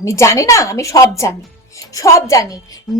আমি জানি না, আমি সব জানি, সব জানি।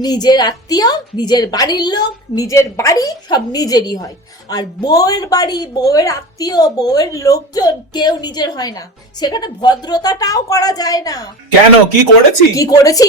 নিজের আত্মীয়, নিজের বাড়ির লোক, নিজের বাড়ি সব নিজেরই হয়। আর বউয়ের বাড়ি, বউয়ের আত্মীয়, বউয়ের লোকজন কেউ নিজের হয় না। সেখানে ভদ্রতাটাও করা যায় না। কেন, কি করেছি? কি করেছি?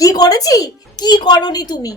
কি করেছি? কি করনি তুমি?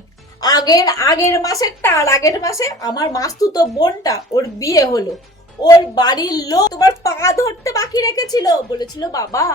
আগের আগের মাসে, তার আগের মাসে আমার মাসতুতো বোনটা, ওর বিয়ে হলো। ওর বাড়ির লোক তোমার পা ধরতে বাকি রেখেছিল, বলেছিল বাবা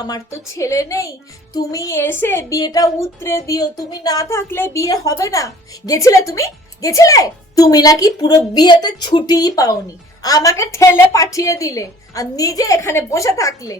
আমার তো ছেলে নেই, তুমি এসে বিয়েটা উতরে দিও, তুমি না থাকলে বিয়ে হবে না। গেছিলে তুমি? গেছিলে? তুমি নাকি পুরো বিয়েতে ছুটিই পাওনি, আমাকে ঠেলে পাঠিয়ে দিলে আর নিজে এখানে বসে থাকলে।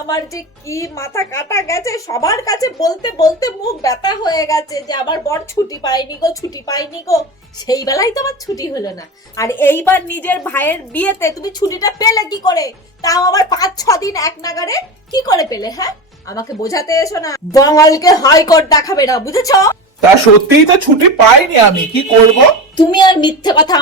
আমার যে কি মাথা কাটা গেছে, সবার কাছে বলতে বলতে মুখ ব্যথা হয়ে গেছে যে আমার বর ছুটি পাইনি গো, ছুটি পাইনি গো। সেই বেলায় তো আমার ছুটি হলো না, আর এইবার নিজের ভাইয়ের বিয়েতে তুমি ছুটিটা পেলে কি করে? তাও আবার 5-6 দিন এক নাগারে কি করে পেলে? হ্যাঁ, আমাকে বোঝাতে এসো না, বাঙালিকে হাইকোর্ট দেখাবে না, বুঝেছো? তা সত্যিই তো ছুটি পাইনি, আমি কি করব? তুমি আর মিথ্যে কথা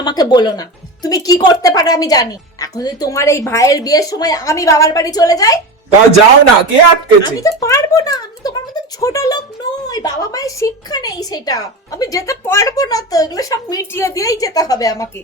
আমাকে বলো না। তুমি কি করতে পারো আমি জানি। এখন যদি তোমার এই ভাইয়ের বিয়ের সময় আমি বাবার বাড়ি চলে যাই, তা যাও না, কে আটকেছে? আমি তো পারবো না, আমি তো তোমার মতন ছোট লোক নই, বাবা মায়ের শিক্ষা নেই সেটা। আমি যেতে পারবো না, তো এগুলো সব মিটিয়ে দিয়েই যেতে হবে আমাকে।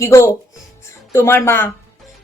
কি গো, তোমার মা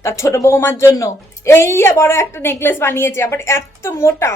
তার ছোট বৌমার জন্য এই বড় একটা নেকলেস বানিয়েছে, আবার এত মোটা,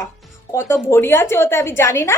কত ভরি আছে ওতে আমি জানি না।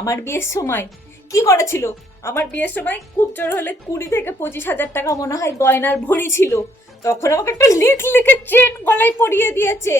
আমার বিয়ের সময় কি করেছিল? আমার বিয়ের সময় খুব জোর হলে 20,000 থেকে 25,000 টাকা মনে হয় গয়নার ভরি ছিল। তখন আমাকে একটা লিখে চেন গলায় পরিয়ে দিয়েছে।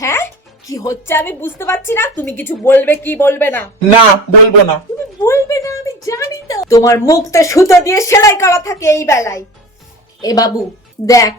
হ্যাঁ, কি হচ্ছে আমি বুঝতে পারছি না, তুমি কিছু বলবে কি বলবে না? না, বলবো না। তুমি বলবে না আমি জানি তো, তোমার মুখতে সুতো দিয়ে সেলাই করা থাকে এই বেলায়। এ বাবু দেখ,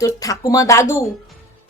তোর ঠাকুমা দাদু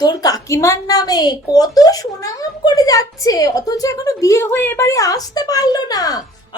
তোর কাকিমার নামে কত সুনাম করে যাচ্ছে, অথচ এখনো বিয়ে হয়ে এবারে আসতে পারলো না।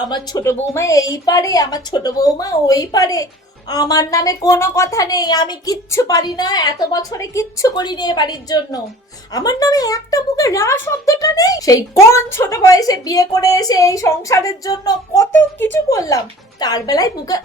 আমার ছোট বৌমা এই পারে, আমার ছোট বৌমা ওই পারে। আমার নামে কোনো কথা নেই, আমি কিচ্ছু পারি না, এত বছরে কিচ্ছু করিনি এ বাড়ির জন্য। আমার নামে একটা মুখে রা শব্দটা নেই। সেই কোন ছোট বয়সে বিয়ে করে এসে এই সংসারের জন্য কত কিছু করলাম, তার বেলায় মুখে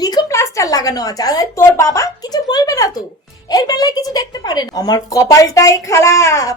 লিখো প্লাস্টার লাগানো আছে। আর তোর বাবা কিছু বলবে না তো, এর বেলায় কিছু দেখতে পারে না। আমার কপালটাই খারাপ,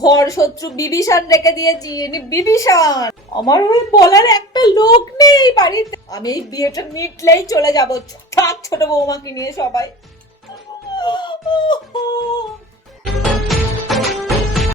ঘর শত্রু বিভীষণ রেখে দিয়েছি, বিভীষণ। আমার হয়ে বলার একটা লোক নেই বাড়িতে। আমি এই বিয়েটা মিটলেই চলে যাবো, থাক ছোট বৌমাকে নিয়ে সবাই।